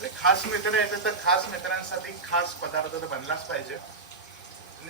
खास मित्र येते तर खास मित्रांसाठी खास पदार्थ तर बनलाच पाहिजे.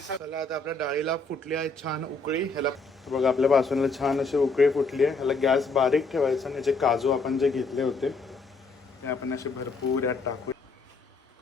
चला आता आपल्या डाळीला फुटली आहे छान उकळी. ह्याला बघा आपल्या बासुंदीला छान अशी उकळी फुटली आहे. ह्याला गॅस बारीक ठेवायचा आणि जे काजू आपण जे घेतले होते ते आपण असे भरपूर यात टाकू.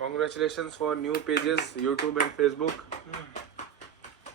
Congratulations for new pages, YouTube and Facebook.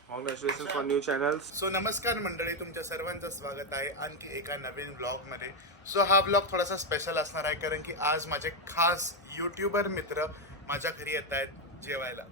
Congratulations for new channels. So नमस्कार मंडळी, तुमच्या सर्वांचं स्वागत आहे आणखी एका नवीन ब्लॉगमध्ये. सो हा ब्लॉग थोडासा स्पेशल असणार आहे कारण की आज माझे खास यूट्यूबर मित्र माझ्या घरी येत आहेत जेवायला.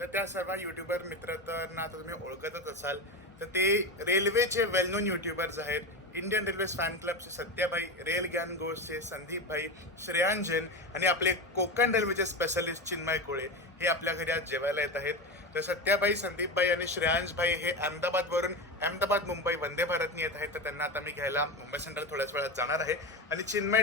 तर त्या सर्व यूट्यूबर मित्र तर ना आता तुम्ही ओळखतच असाल, तर ते रेल्वेचे वेल नोन यूट्यूबर्स आहेत. इंडियन रेल्वेज फॅन क्लबचे सत्याभाई, रेल ज्ञान गोष्टचे संदीप भाई, श्रेयांश जैन आणि आपले कोकण रेल्वेचे स्पेशलिस्ट चिन्मय कोळे हे आपल्या घरी आज जेवायला येत आहेत. तर सत्याभाई, संदीप भाई आणि श्रेयांश भाई हे अहमदाबाद मुंबई वंदे भारतनी येत आहेत. तर त्यांना आता मी घ्यायला मुंबई सेंट्रल थोड्याच वेळात जाणार आहे आणि चिन्मय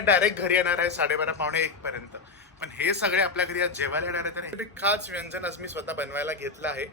डायरेक्ट घरी येणार आहे 12:30 पावणे 1 पर्यंत. पण हे सगळे आपल्या घरी आज जेवायला येणार आहे. तर हे खास व्यंजन आज मी स्वतः बनवायला घेतलं आहे.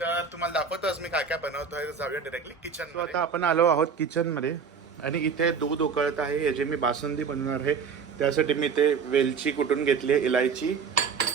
तर तुम्हाला दाखवतो आज मी काय काय बनवतो आहे. जाऊया डायरेक्टली किचन. आता आपण आलो आहोत किचन मध्ये आणि इथे दूध उकळत आहे. याची मी बासुंदी बनवणार आहे. त्यासाठी मी इथे वेलची कुटून घेतली आहे, इलायची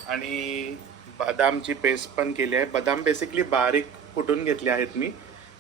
आणि बदामची पेस्ट पण केली आहे. बदाम बेसिकली बारीक कुटून घेतले आहेत मी.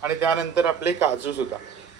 आणि त्यानंतर आपले काजू सुद्धा.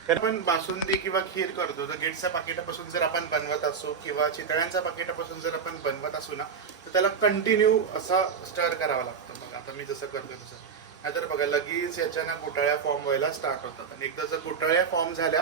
तर आपण बासुंदी किंवा खीर करतो तर गेटच्या पाकिटापासून जर आपण बनवत असू किंवा चितळ्यांच्या पाकिटापासून जर आपण बनवत असू ना, तर त्याला कंटिन्यू असा स्टर करावा लागतो. मग आता मी जसं करतो तसं. नाहीतर बघा लगेच याच्यानं गुटाळ्या फॉर्म व्हायला स्टार्ट होतात आणि एकदा जर गुटाळ्या फॉर्म झाल्या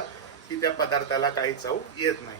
की त्या पदार्थाला काही चव येत नाही.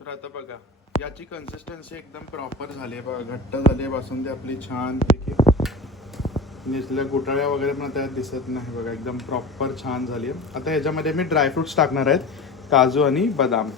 तर आता बघा याची कन्सिस्टन्सी एकदम प्रॉपर झाली आहे. बघा घट्ट झाली आहे बासुंदी आपली छान पैकी. निसल्या गुटाळ्या वगैरे पण त्यात दिसत नाही. बघा एकदम प्रॉपर छान झाली आहे. आता ह्याच्यामध्ये मी ड्रायफ्रुट्स टाकणार आहेत, काजू आणि बदाम.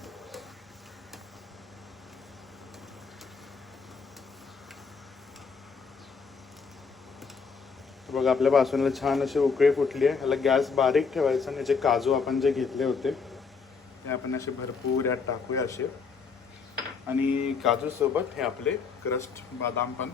बघा आपल्या बासुंदीला छान अशी उकळी फुटली आहे. ह्याला गॅस बारीक ठेवायचा आणि जे काजू आपण जे घेतले होते ते आपण असे भरपूर यात टाकूया असे. आणि काजू सोबत हे आपले क्रस्ट बदाम पण.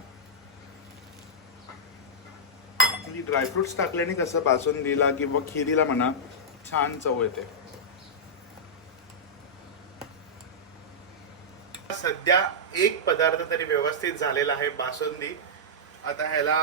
ड्रायफ्रुट्स टाकल्याने कसं बासुंदीला किंवा खिरीला म्हणा छान चव येते. सध्या एक पदार्थ तरी व्यवस्थित झालेला आहे, बासुंदी. आता ह्याला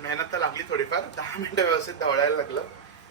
मेहनत तर लागली थोडीफार, 10 मिनिटं व्यवस्थित ढवळायला लागलं.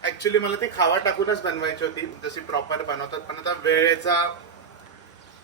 ऍक्च्युली मला ती खावा टाकूनच बनवायची होती जशी प्रॉपर बनवतात, पण आता वेळेचा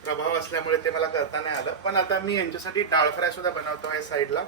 प्रभाव असल्यामुळे ते मला करता नाही आलं. पण आता मी यांच्यासाठी डाळ फ्राय सुद्धा बनवतो आहे साईडला.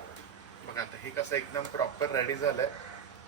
बघा आता हे कसं एकदम प्रॉपर रेडी झालंय.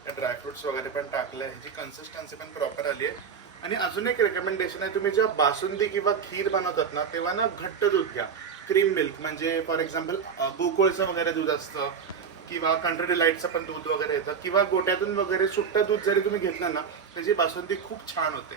ड्रायफ्रुट्स वगैरे पण टाकलंय, ह्याची कन्सिस्टन्सी पण प्रॉपर आली आहे. आणि अजून एक रेकमेंडेशन आहे, तुम्ही जेव्हा बासुंदी किंवा खीर बनवतात ना तेव्हा ना घट्ट दूध घ्या. क्रीम मिल्क म्हणजे फॉर एक्झाम्पल गोकुळचं वगैरे दूध असतं किंवा कंट्री डिलाईटचं पण दूध वगैरे येतं किंवा गोट्यातून वगैरे सुट्टं दूध जरी तुम्ही घेतलं ना त्याची बासुंदी खूप छान होते.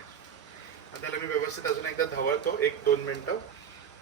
त्याला मी व्यवस्थित अजून एकदा ढवळतो 1-2 मिनिटं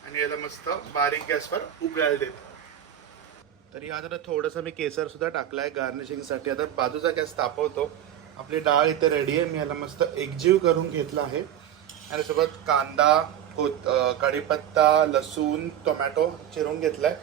आणि याला मस्त बारीक गॅसवर उकळायला देतो. तर यात आता थोडंसं मी केसर सुद्धा टाकलं आहे गार्निशिंगसाठी. आता बाजूचा गॅस तापवतो. आपली डाळ इथे रेडी आहे. मी याला मस्त एकजीव करून घेतला आहे आणि सोबत कांदा, कढीपत्ता, लसूण, टोमॅटो चिरून घेतलाय.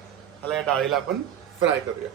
मला या डाळीला आपण फ्राय करूया.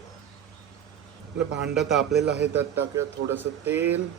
आपलं भांडं तापलेलं आहे, त्यात टाकूया थोडंसं तेल.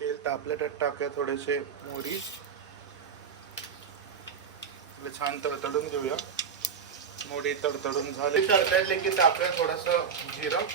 तेल तापलं त्यात टाकूया थोडेसे मोहरी. छान तडतडून घेऊया. मोहरी तडतडून झाले तडतडले की टाकूया थोडंसं जिरं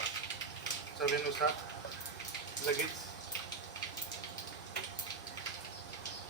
चवीनुसार. लगेच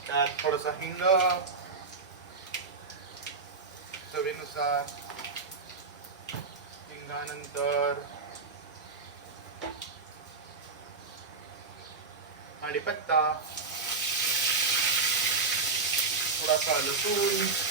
त्यात थोडासा हिंग चवीनुसार. हिंगानंतर कढीपत्ता, थोडासा लसूण.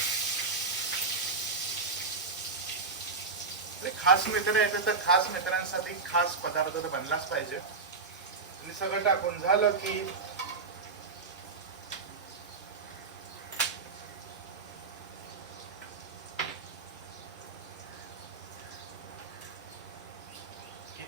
खास मित्र येते तर खास मित्रांसाठी खास पदार्थ तर बनलाच पाहिजे. आणि सगळं टाकून झालं की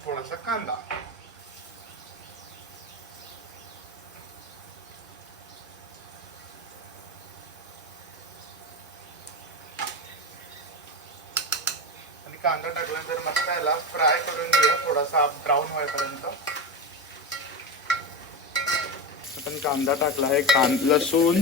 थोडासा कांदा. कांदा टाकल्यानंतर मस्त याला फ्राय करून घेऊया थोडासा ब्राऊन होईपर्यंत. आपण कांदा टाकला आहे, लसूण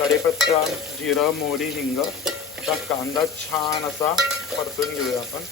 कढीपत्ता, जिरं, मोहरी, हिंग. आता कांदा छान असा परतून घेऊया आपण,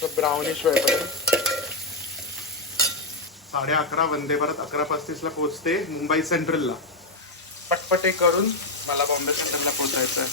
तर ब्राउनिश वेळपर्यंत. 11:30 वंदे भारत 11:35 पोहोचते मुंबई सेंट्रलला. पटपटे करून मला बॉम्बे सेंट्रलला पोहोचायचं आहे.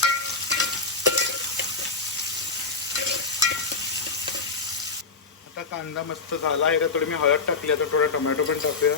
आता कांदा मस्त झाला आहे, थोडी मी हळद टाकली, आता थोडा टोमॅटो पण टाकूया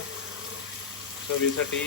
चवीसाठी.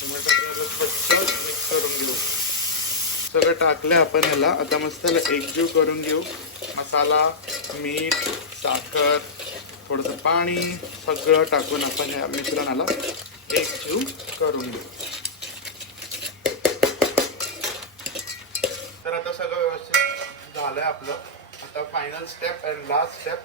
टोमॅटो स्वच्छ मिक्स करून घेऊ. सगळं टाकलं आपण ह्याला. आता मस्त एकजीव करून घेऊ. मसाला, मीठ, साखर, थोडंसं पाणी सगळं टाकून आपण ह्या मिश्रणाला एकजीव करून घेऊ. तर आता सगळं व्यवस्थित झालंय आपलं. आता final step and last step,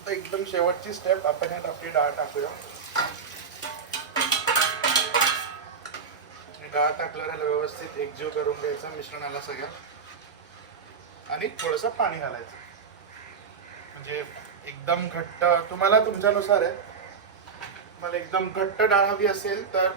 आता एकदम शेवटची स्टेप, आपण ह्यात आपली डाळ टाकूया. डाळ टाकल्यावर ह्याला व्यवस्थित एकजीव करून घ्यायचं मिश्रणाला सगळ्या, आणि थोडंसं पाणी घालायचं. म्हणजे एकदम घट्ट, तुम्हाला तुमच्यानुसार आहे. मला एकदम घट्ट डाळ हवी असेल तर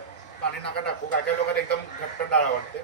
पाणी नका टाकू. काय काय लोकांना एकदम घट्ट डाळ आवडते,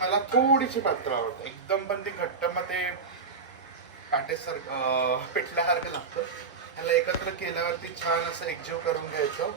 मला थोडीशी पातळ आवडते. एकदम पण ती घट्ट मग ते काटेसारखं पिठल्यासारखं लागतं. ह्याला एकत्र केल्यावरती छान असं एकजीव करून घ्यायचं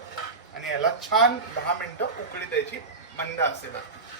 आणि ह्याला छान 10 मिनिटं उकळी द्यायची, मंद असेल.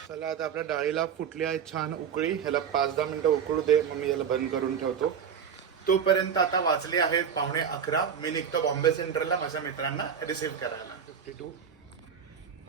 चला आता आपल्या डाळीला फुटली आहे छान उकळी. ह्याला 5-10 मिनिटं उकळू दे, मग मी याला बंद करून ठेवतो. तोपर्यंत आता वाजले आहेत 11:15. मी निघतो बॉम्बे सेंट्रलला माझ्या मित्रांना रिसीव्ह करायला. 52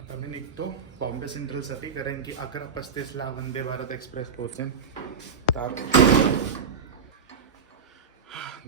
आता मी निघतो बॉम्बे सेंट्रलसाठी, कारण की 11:35 वंदे भारत एक्सप्रेस पोहोचेन.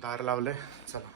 दार लावले. चला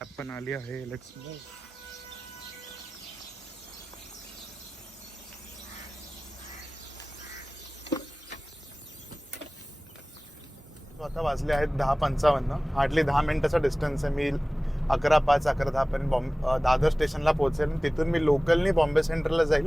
आपण आली आहे. Let's move. आता वाजले आहेत 10:55. हार्डली 10 मिनिटाचा डिस्टन्स आहे. मी 11:05 11:10 पर्यंत दादर स्टेशनला पोहोचेन. तिथून मी लोकलनी बॉम्बे सेंट्रलला जाईल,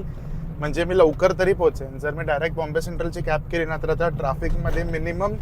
म्हणजे मी लवकर तरी पोहोचेन. जर मी डायरेक्ट बॉम्बे सेंट्रलची कॅब केली ना तर आता ट्रॅफिकमध्ये मिनिमम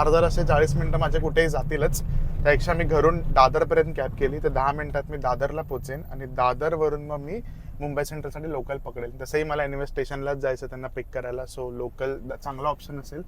अर्धा तास 40 मिनिटं माझे कुठेही जातीलच. त्यापेक्षा मी घरून दादरपर्यंत कॅब केली तर 10 मिनिटात मी दादरला पोहोचेन, आणि दादरवरून मग मी मुंबई सेंट्रलसाठी लोकल पकडेल. तसंही मला एनिवे स्टेशनलाच जायचं त्यांना पिक करायला, सो लोकल चांगला ऑप्शन असेल.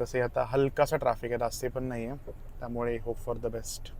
तसे आता हलकासा ट्रॅफिक आहे, जास्त पण नाही आहे, त्यामुळे hope for the best.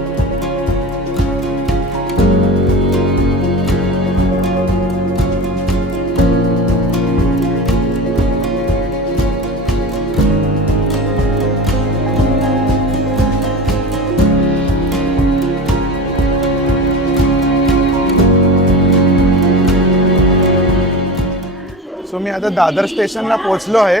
So मी आता दादर स्टेशनला पोहोचलो आहे.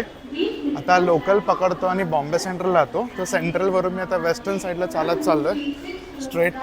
आता लोकल पकडतो आणि बॉम्बे सेंट्रलला जातो. तर सेंट्रलवरून मी आता वेस्टर्न साईडला चालत चाललोय स्ट्रेट.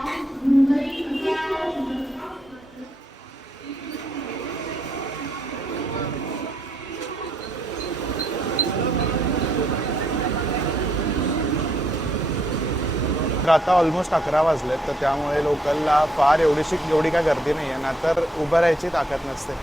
आता ऑलमोस्ट 11 वाजले, तर त्यामुळे लोकलला फार एवढी काय गर्दी नाही आहे ना, तर उभं राहायची ताकद नसते.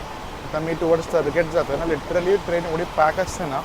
आता मी टुवर्ड्स चर्चगेट जातो ना, लिटरली ट्रेन एवढी पॅक असते ना.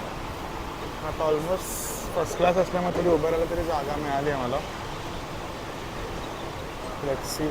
आता ऑलमोस्ट फर्स्ट क्लास असल्यामुळे तरी उभं राहिलं तरी जागा मिळाली आहे मला. Let's see.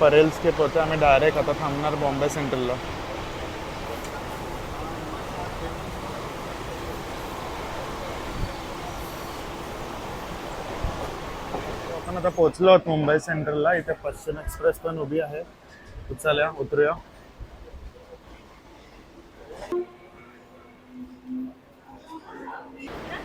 परेल स्केप होतं, आम्ही डायरेक्ट आता थांबणार बॉम्बे सेंट्रलला. आपण आता पोहोचलो आहोत मुंबई सेंट्रलला. इथे पश्चिम एक्सप्रेस पण उभी आहे. चला उतरूया.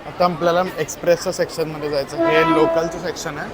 आता आपल्याला एक्सप्रेसच्या सेक्शनमध्ये जायचं. हे लोकलचं सेक्शन आहे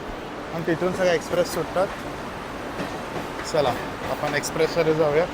आणि तिथून सगळे एक्सप्रेस सुटतात. चला आपण एक्सप्रेसवर जाऊया.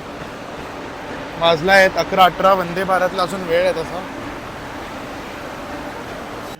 वाजला आहेत 11:18. वंदे भारतला अजून वेळ आहे तसा.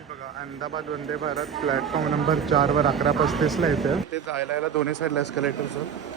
बघा अहमदाबाद वंदे भारत प्लॅटफॉर्म नंबर 4वर 11:35 येते. ते जायला यायला दोन्ही साईडला एस्केलेटर्स आहेत.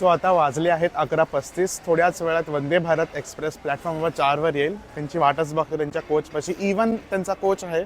तो आता वाजले आहेत 11:35. थोड्याच वेळात वंदे भारत एक्सप्रेस प्लॅटफॉर्मवर 4वर येईल. त्यांची वाटच बघतो त्यांच्या कोचपाशी. इवन त्यांचा कोच आहे.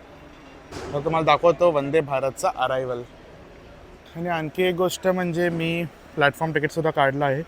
तर तुम्हाला दाखवतो वंदे भारतचा अरायवल. आणि आणखी एक गोष्ट म्हणजे मी प्लॅटफॉर्म तिकीटसुद्धा काढलं आहे.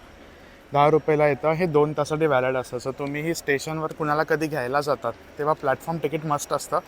10 रुपयाला येतं. हे 2 तासाठी व्हॅलिड असतं. सो तुम्हीही स्टेशनवर कुणाला कधी घ्यायला जातात तेव्हा प्लॅटफॉर्म तिकीट मस्ट असतं.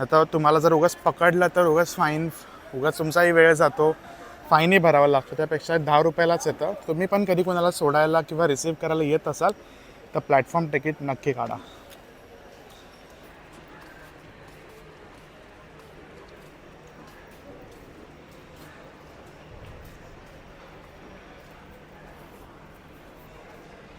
आता तुम्हाला जर उगाच पकडलं तर उगाच फाईन, उगाच तुमचाही वेळ जातो, फाईनही भरावा लागतो. त्यापेक्षा 10 रुपयालाच येतं. तुम्ही पण कधी कोणाला सोडायला किंवा रिसीव्ह करायला येत असाल तर प्लॅटफॉर्म तिकीट नक्की काढा.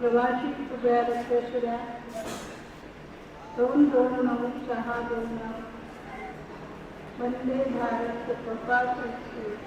प्रवासी कृपया लक्ष द्या. 22969 वंदे भारत सुपरफास्ट एक्सप्रेस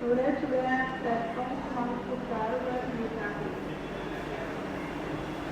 थोड्याच वेळात प्लॅटफॉर्म क्रमांक 4वर येत आहे.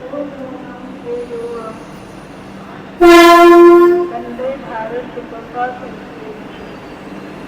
22962 वंदे भारत सुपरफास्ट एक्सप्रेस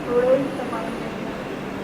थोड़े समय में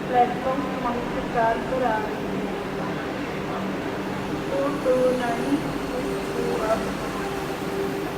प्लॅटफॉर्म क्रमांक 4 पर आ रही है. 22962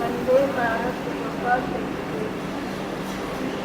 Vande Bharat superfast express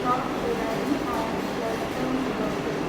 not relying on platform buses.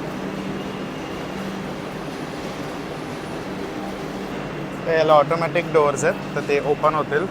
याला ऑटोमॅटिक डोअर्स आहेत तर ते ओपन होतील.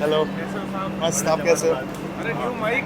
हेलो, मस्त. आप कैसे हो? अरे न्यू माइक.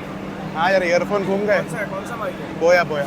हाँ यार, ईयरफोन घूम गए. कौन सा माइक है? बोया बोया.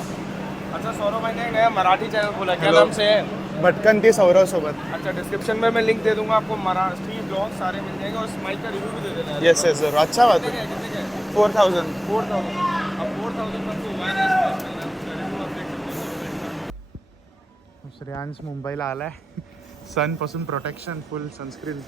अच्छा, सौरभ भाई ने एक नया मराठी चैनल खोला, क्या Hello. नाम से है? भटकंती सौरव सोबत. अच्छा, डिस्क्रिप्शन में मैं लिंक दे दूंगा आपको. मराठी ब्लॉग सारे मिल जाएंगे और इस माइक का रिव्यू भी दे देना है. येस येस जरूर. अच्छा बात कितने है. का है? कितने का है? 4000. 4000. अब 4000 का तो वायरलेस माइक मिलना है. रिव्यू आप देख सकते हो. श्रेयांश मुंबईला आलाय. सनपासून प्रोटेक्शन, फुल सनस्क्रीन.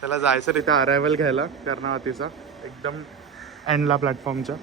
त्याला जायचं तिथे अरायवल घ्यायला कर्णावतीचा. एकदम एंडला प्लॅटफॉर्मच्या.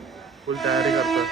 फुल तयारी करतो.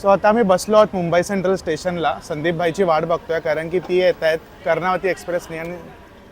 सो आता आम्ही बसलो आहोत मुंबई सेंट्रल स्टेशनला. संदीप भाईची वाट बघतोय कारण की ती येत आहेत कर्णावती एक्सप्रेसने. आणि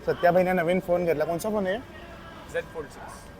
सत्याभाईने नवीन फोन घेतला. कोणचा फोन आहे?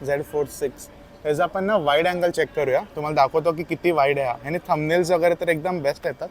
Z46. त्याचा आपण ना वाईड अँगल चेक करूया. तुम्हाला दाखवतो की किती वाईड आहे. आणि थंबनेल्स वगैरे तर एकदम बेस्ट येतात.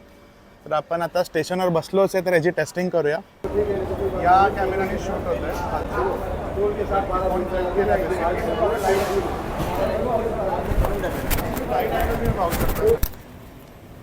तर आपण आता स्टेशनवर बसलोच आहे तर याची टेस्टिंग करूया. या कॅमेराने शूट होत आहे.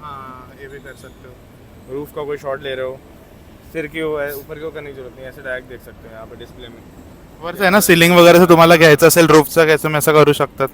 हाँ, ये भी कर सकते हो. रूफ का कोई शॉट ले रहे हो, सिर की वो है, ऊपर की वो करने की जरूरत नहीं है. ऐसे डायरेक्ट देख सकते हो यहाँ पे डिस्प्ले में. वरचं आहे ना सीलिंग वगैरे से तुम्हाला घ्यायचं असेल रूफचं घ्यायचं मी असं करू शकतात.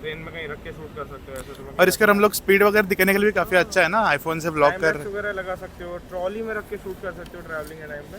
ट्रेन में कहीं रख के शूट कर सकते हो ऐसे. तुम्हें और इसके हम लोग स्पीड वगैरह दिखाने के लिए भी काफ़ी अच्छा है ना. आईफोन से ब्लॉक कर. टाइम वगैरह लगा सकते हो. ट्रॉली में रख के शूट कर सकते हो ट्रैवलिंग के टाइम पे.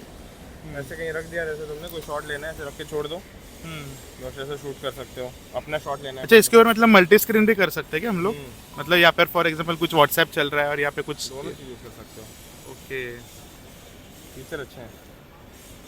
ऐसे कहीं रख दिया, जैसे तुमने कोई शॉट लेना है ऐसे रख के छोड़ दो, बस ऐसे शूट कर सकते हो. अपना शॉट लेना है. अच्छा, इसके ऊपर मतलब मल्टी स्क्रीन भी कर सकते हैं क्या हम लोग? मतलब यहाँ पर फॉर एग्जांपल कुछ व्हाट्सएप चल रहा है और यहाँ पे कुछ. दोनों चीज़ यूज़ कर सकते हो. ओके. फीचर अच्छे हैं.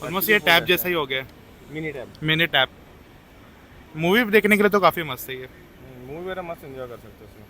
ऑलमोस्ट ये टैब जैसा ही हो गया. Mini tab. Mini tab. Movie देखने के लिए तो काफ़ी मस्त है ये. मूवी वगैरह मस्त एंजॉय कर सकते हो उसमें.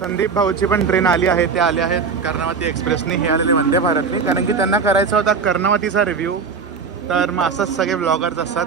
संदीप भाऊची पण ट्रेन आली आहे. ते आले आहेत कर्णावती एक्सप्रेसने. हे आलेले वंदे भारतने कारण की त्यांना करायचा होता कर्णावतीचा रिव्ह्यू. तर मग असंच सगळे ब्लॉगर्स असतात.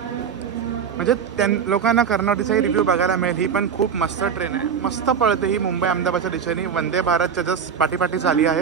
म्हणजे त्या लोकांना कर्णावतीचाही रिव्ह्यू बघायला मिळेल. ही पण खूप मस्त ट्रेन आहे. मस्त पळते ही मुंबई अहमदाबादच्या दिशेने. वंदे भारतच्या जस्ट पाठीपाठी झाली आहे.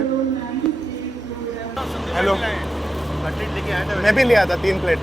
हॅलो, मैं भी लिया था 3 प्लेट.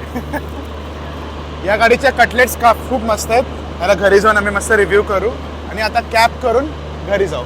या गाडीच्या कटलेट्स का खूप मस्त आहेत. याला घरी जाऊन आम्ही मस्त रिव्ह्यू करू आणि आता कॅब करून घरी जाऊ.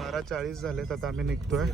12:40 झालेत. आता आम्ही निघतोय.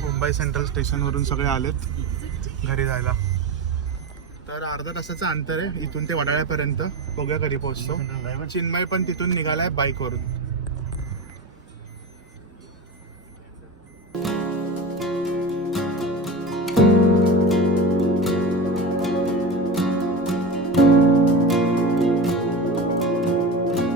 मुंबई सेंट्रल स्टेशनवरून सगळे आलेत घरी जायला. तर अर्धा तासाचं अंतर आहे इथून ते वडाळ्यापर्यंत. बघूया कधी पोहोचतो. चिन्मय पण तिथून निघालाय बाईकवरून.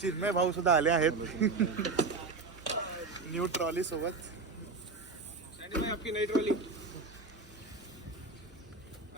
चिन्मय भाऊ सुद्धा आले आहेत न्यू ट्रॉली सोबत. आपकी नई ट्रॉली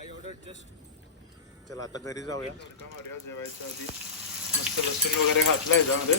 आई ऑर्डर जस्ट चला आता घरी जाऊया. तडका मारूया जेवायच्या आधी. मस्त लसूण वगैरे घातलं याच्यामध्ये.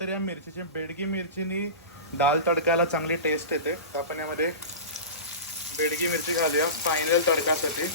तर या मिरचीची बेडगी मिरचीनी दाल तडकायला चांगली टेस्ट येते. तर आपण यामध्ये बेडगी मिरची घालूया फायनल तडकासाठी.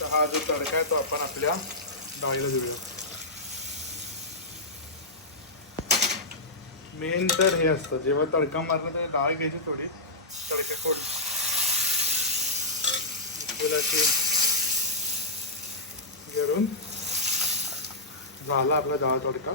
तर हा जो तडका आहे तो आपण आपल्या डाळीला देऊया. मेन तर हे असतं जेव्हा तडका मारला तर डाळ घ्यायची थोडी तडकेफोड फुलाची करून झाला आपला डाळ तडका.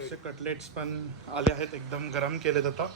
असे कटलेट्स पण आले आहेत एकदम गरम केलेत. आता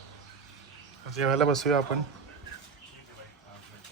जेवायला बसूया आपण.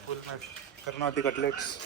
फुल मॅच कर्नावती कटलेट्स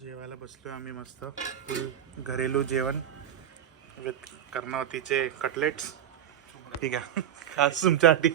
जेवायला बसलोय आम्ही मस्त फुल घरेलू जेवण विथ कर्नावतीचे कटलेट्स. ठीक आहे खास तुमच्यासाठी.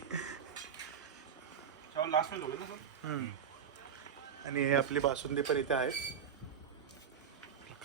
आणि हे आपली बासुंदी पण इथे आहे.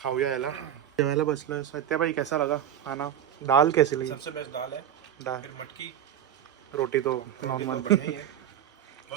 खाऊया याला. जेवायला बसलोय. सत्याबाई कैसा लगा खाना? दाल कैसी लगी? सबसे बेस्ट दाल है. दाल फिर मटकी. रोटी तो नॉर्मल. बढ़िया ही है.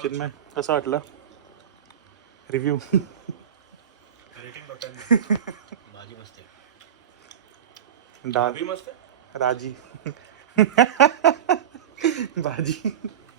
चिन्मय कसं वाटलं रिव्ह्यू? Rating button. भाजी मस्त आहे. दाल भी मस्त है. राजी भाजी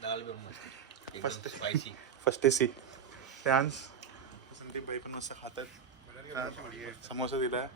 दाल भी मस्त है. मस्त. Spicy. First AC dance. Sandeep भाई पण मस्त खातात. समोसा दिलाय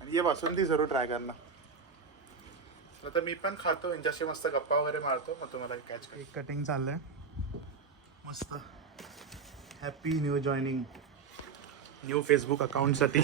आणि ये बासुंदी जरूर ट्राय करना. आता मी पण खातो यांच्याशी मस्त गप्पा वगैरे मारतो. मग तुम्हाला कॅच कर. कटिंग चाललंय मस्त. Happy new joining new Facebook अकाउंटसाठी.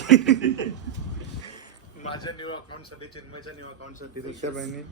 माझ्या न्यू अकाउंटसाठी चिन्मयच्या न्यू अकाउंटसाठी. दुसऱ्या बहिणी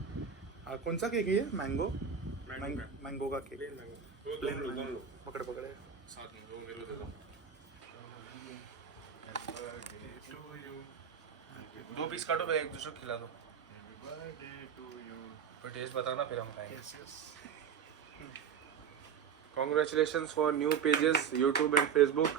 कोणचा केक आहे? मँगो मँगो का केक? पकड पकड. दो पीस काटो भाई, एक दूसरे को खिला दो. तो टेस्ट बताना फिर हम खाएंगे. Congratulations for new pages, YouTube and Facebook.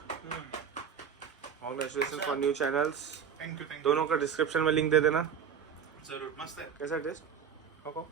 Congratulations for new channels. Thank you thank you. दोनों का डिस्क्रिप्शन में लिंक दे देना. जरूर मस्त आहे. कैसा टेस्ट? खाओ.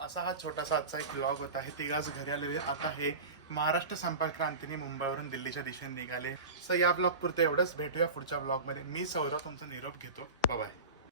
असा हा छोटासा आजचा एक ब्लॉग होता. हे तिघाच घरी आले. आता हे महाराष्ट्र संपर्क क्रांतीने मुंबईवरून दिल्लीच्या दिशेने निघाले. सो या ब्लॉग पुरतं एवढंच. भेटूया पुढच्या ब्लॉगमध्ये. मी सौरव तुमचा निरोप घेतो. बाय.